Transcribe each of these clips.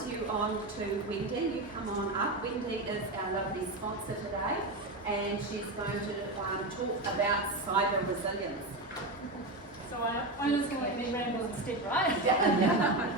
pass you on to Wendy. You come on up. Wendy is our lovely sponsor today, and she's going to talk about cyber resilience. So I'm just going to let me ramble instead, right? Yeah.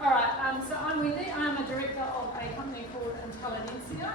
All right, so I'm Wendy. I'm a director of a company called Intelligentsia.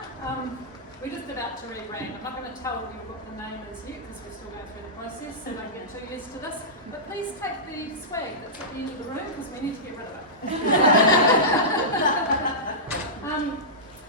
We're just about to rebrand. I'm not going to tell you what the name is yet because we're still going through the process, so don't get too used to this. But please take the swag that's at the end of the room because we need to get rid of it.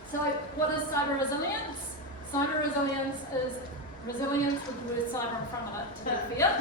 So what is cyber resilience? Cyber resilience is resilience with the word cyber in front of it, to be fair.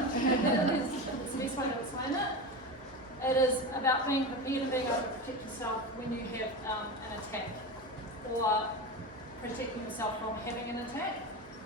It's the best way to explain it. It is about being prepared and being able to protect yourself when you have an attack, or protecting yourself from having an attack.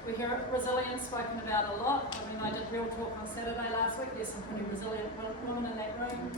We hear resilience spoken about a lot. I mean, I did Real Talk on Saturday last week. There's some pretty resilient women in that room.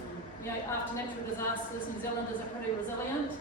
You know, after natural disasters, New Zealanders are pretty resilient.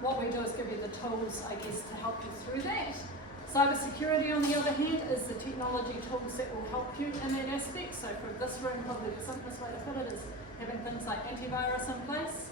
What we do is give you the tools, I guess, to help you through that. Cyber security, on the other hand, is the technology tools that will help you in that aspect. So for this room, probably the simplest way to put it is having things like antivirus in place.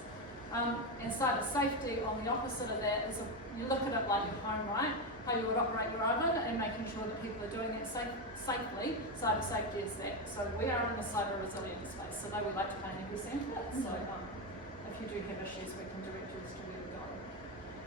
And cyber safety, on the opposite of that, is you look at it like your home, right? How you would operate your oven and making sure that people are doing that safely. Cyber safety is that. So we are in the cyber resilience space. So they would like to play an centre. So if you do have issues, we can direct you as to where to go.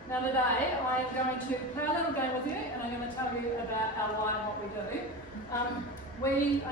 Now today, I am going to play a little game with you, and I'm going to tell you about our why and what we do. I'm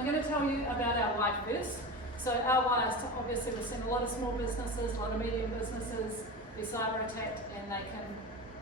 going to tell you about our why first. So our why is to, obviously, we've seen a lot of small businesses, a lot of medium businesses be cyber attacked, and they can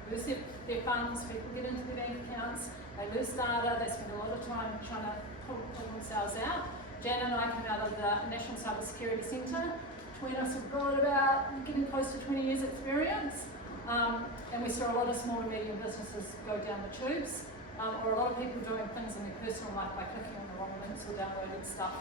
lose their funds, people get into their bank accounts, they lose data, they spend a lot of time trying to pull themselves out. Jan and I come out of the National Cyber Security Centre. Between us, we've got about getting close to 20 years experience, and we saw a lot of small and medium businesses go down the tubes, or a lot of people doing things in their personal life by clicking on the wrong links or downloading stuff,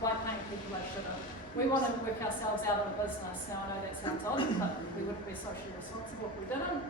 by paying people they shouldn't. We want to work ourselves out of a business. Now I know that sounds odd, but we wouldn't be socially responsible if we didn't.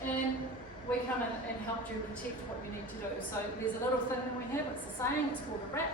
And we come in and help you protect what you need to do. So there's a little thing that we have, it's a saying, it's called a RAP.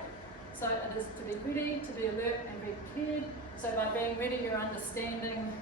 So it is to be ready, to be alert and be prepared. So by being ready, you're understanding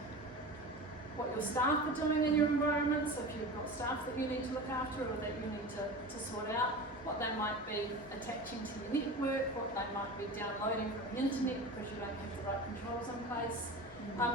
what your staff are doing in your environment. So if you've got staff that you need to look after or that you need to sort out, what they might be attaching to your network, what they might be downloading from the internet because you don't have the right controls in place.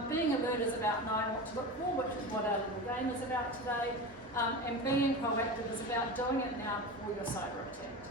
Being alert is about knowing what to look for, which is what our little game is about today. And being proactive is about doing it now before you're cyber attacked.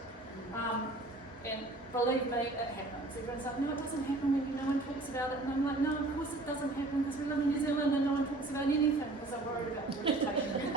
And believe me, it happens. Everyone's like, no, it doesn't happen when no one talks about it. And I'm like, no, of course it doesn't happen because we live in New Zealand and no one talks about anything because I'm worried about reputation.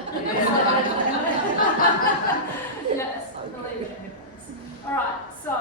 Yes, I believe it happens. All right, so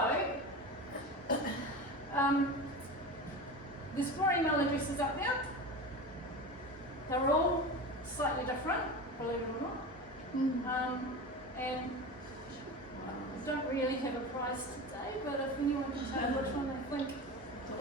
there's 4 email addresses up there. They're all slightly different, believe it or not. And I don't really have a prize today, but if anyone can tell which one they think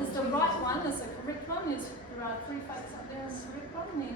is the right one, is the correct one, there are 3 fakes up there is the correct one. Then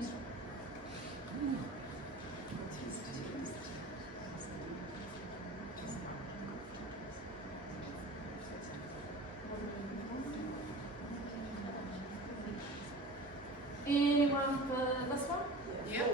anyone for this one? Yep.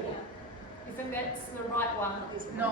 You think that's the right one? No.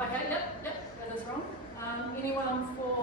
Okay, yep, that is wrong. Anyone for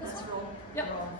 this That's one? wrong. Yep. Wrong.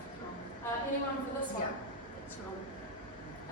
Anyone for this one? Yeah. It's wrong.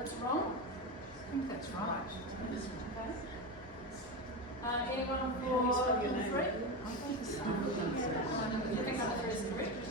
It's wrong. I think that's right. Okay. Anyone for number 3? I think so. You think number 3 is correct?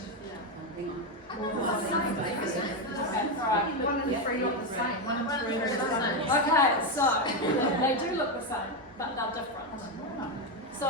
Okay, alright. 1 and 3 look the same. 1 and 3 are the same. Okay, so they do look the same, but they're different. So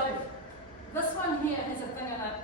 this one here has a thing in it,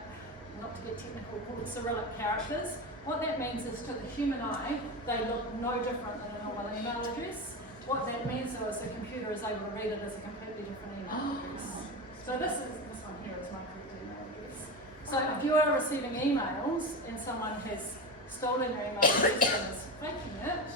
not to get technical, called Cyrillic characters. What that means is to the human eye, they look no different than a normal email address. What that means though is the computer is able to read it as a completely different email address. So this one here is my correct email address. So if you are receiving emails and someone has stolen your email address and is faking it,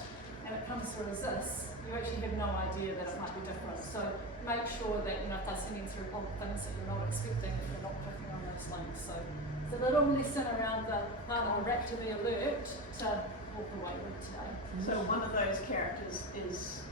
and it comes through as this, you actually have no idea that it might be different. So make sure that if they're sending through odd things that you're not expecting, that you're not clicking on those links. So it's a little lesson around the part of the RAP to be alert to walk away with today. So one of those characters is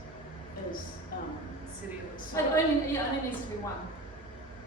City of the So Soul. only needs to be one.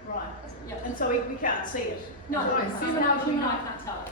Right. Yeah. And so we can't see it. No, No, even so though how you do and I you- can't tell it.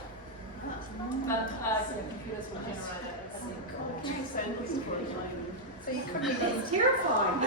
But computers will generate it. Okay, thank you for explaining. So you couldn't even. It's terrifying.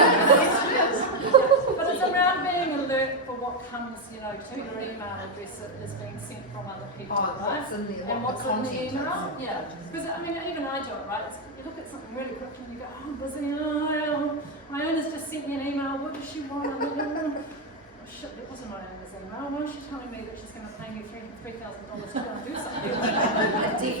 But it's around being alert for what comes, to your email address that is being sent from other people, Oh, right? what's in the, And what what's the in the content email? is. Yeah. Because even I do it, right? You look at something really quickly and you go, oh, I'm busy. Oh, my owner's just sent me an email. What does she want? Oh shit, that wasn't my owner's email. Why is she telling me that she's going to pay me $3,000 to go and do something? Definitely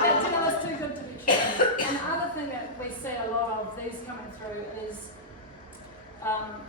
That deal is too good to be true. And the other thing that we see a lot of these coming through is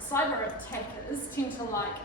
cyber attackers tend to like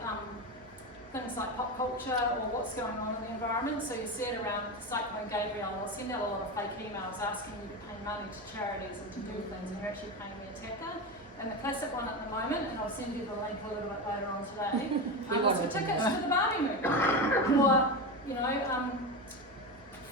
things like pop culture or what's going on in the environment. So you see it around Cyclone Gabriel, they'll send out a lot of fake emails asking you to pay money to charities and to do things, and you're actually paying the attacker. And the classic one at the moment, and I'll send you the link a little bit later on today, is for tickets to the Barbie movie. Or,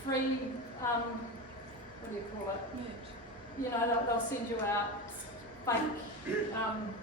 free, what do you call it? They'll send you out fake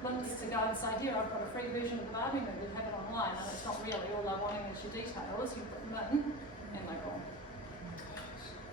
links to go and say, here, I've got a free version of the Barbie movie, have it online, and it's not really, all they're wanting is your details, you put them in, and they're gone.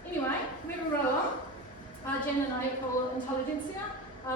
Anyway, moving right along, Jen and I call Intelligentsia.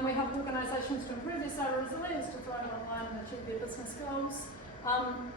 We help organisations to improve their cyber resilience, to thrive online and achieve their business goals.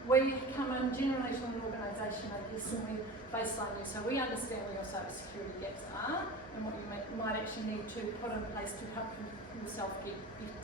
We come in generally to an organisation, I guess, and we baseline you, so we understand where your cyber security gaps are and what you might actually need to put in place to help yourself get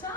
better.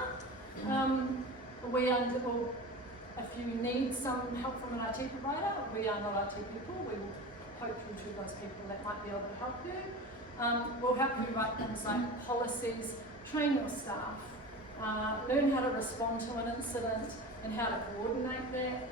If you need some help from an IT provider, we are not IT people, we will poke you to those people that might be able to help you. We'll help you write things like policies, train your staff, learn how to respond to an incident and how to coordinate that.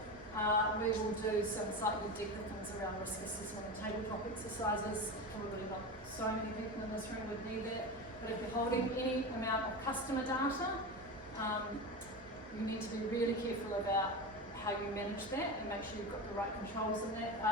We will do some slightly deeper things around risk assessment and tabletop exercises. Probably not so many people in this room would need that, but if you're holding any amount of customer data, you need to be really careful about how you manage that and make sure you've got the right controls in that,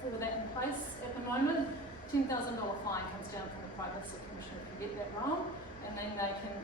for that in place. At the moment, $10,000 fine comes down from the Privacy Commission if you get that wrong, and then they can,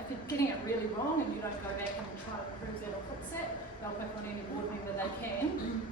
if you're getting it really wrong and you don't go back and try to improve that or fix it, they'll pick on any board member they can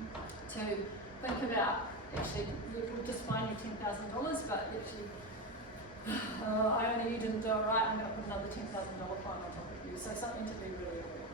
to think about, actually, we'll just fine you $10,000, but actually, you didn't do it right, I'm going to put another $10,000 fine on top of you. So something to be really aware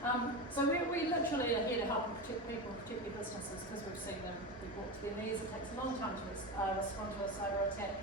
of. So we literally are here to help and protect people, protect their businesses, because we've seen them be brought to their knees. It takes a long time to respond to a cyber attack,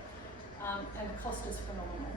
and the cost is phenomenal,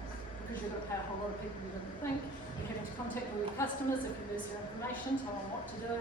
because you've got to pay a whole lot of people you didn't think. You're having to contact all your customers if you lose their information, tell them what to do,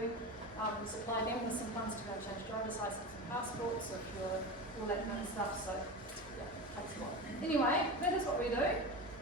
supply them with some funds to go and change driver's license and passports, if you're all that kind of stuff. So yeah, it takes a lot. Anyway, that is what we do.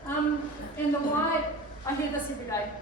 And the why, I hear this every day.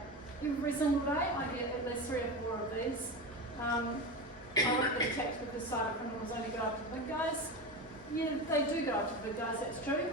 Every single day I get at least 3 or 4 of these. I like the attacked because cyber criminals only go after the big guys. Yeah, they do go after the big guys, that's true.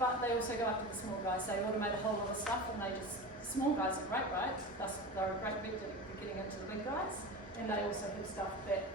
But they also go after the small guys. They automate a whole lot of stuff, and they just, small guys are great, right? They're a great vector for getting into the big guys. And they also have stuff that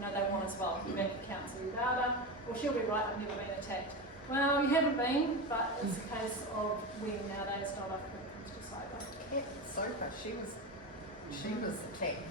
they want as well. Your bank accounts or your data. Well, she'll be right, I've never been attacked. Well, you haven't been, but it's a case of when nowadays, not often when it comes to cyber. Cat Sofa, she was attacked.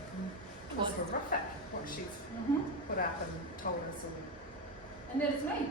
It was horrific what she's put up and told us. And that is me.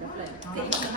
Lovely. Thank you.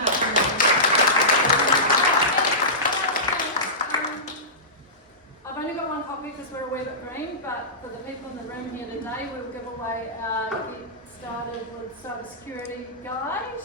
I've only got one copy because we're a wee bit green, but for the people in the room here today, we'll give away our Get Started with Cyber Security guide.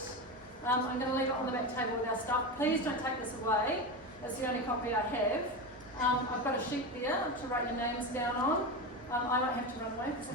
I'm going to leave it on the back table with our stuff. Please don't take this away. It's the only copy I have. I've got a sheet there to write your names down on. I won't have to run away because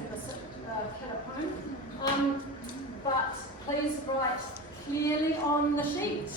I have a kid at home. But please write clearly on the sheet.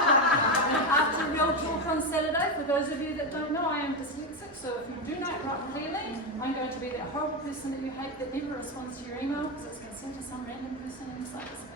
After Real Talk on Saturday, for those of you that don't know, I am dyslexic, so if you do not write clearly, I'm going to be that horrible person that you hate that never responds to your email because it's going to send to some random person in your cyberspace.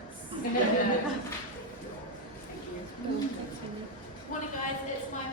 Morning guys, it's my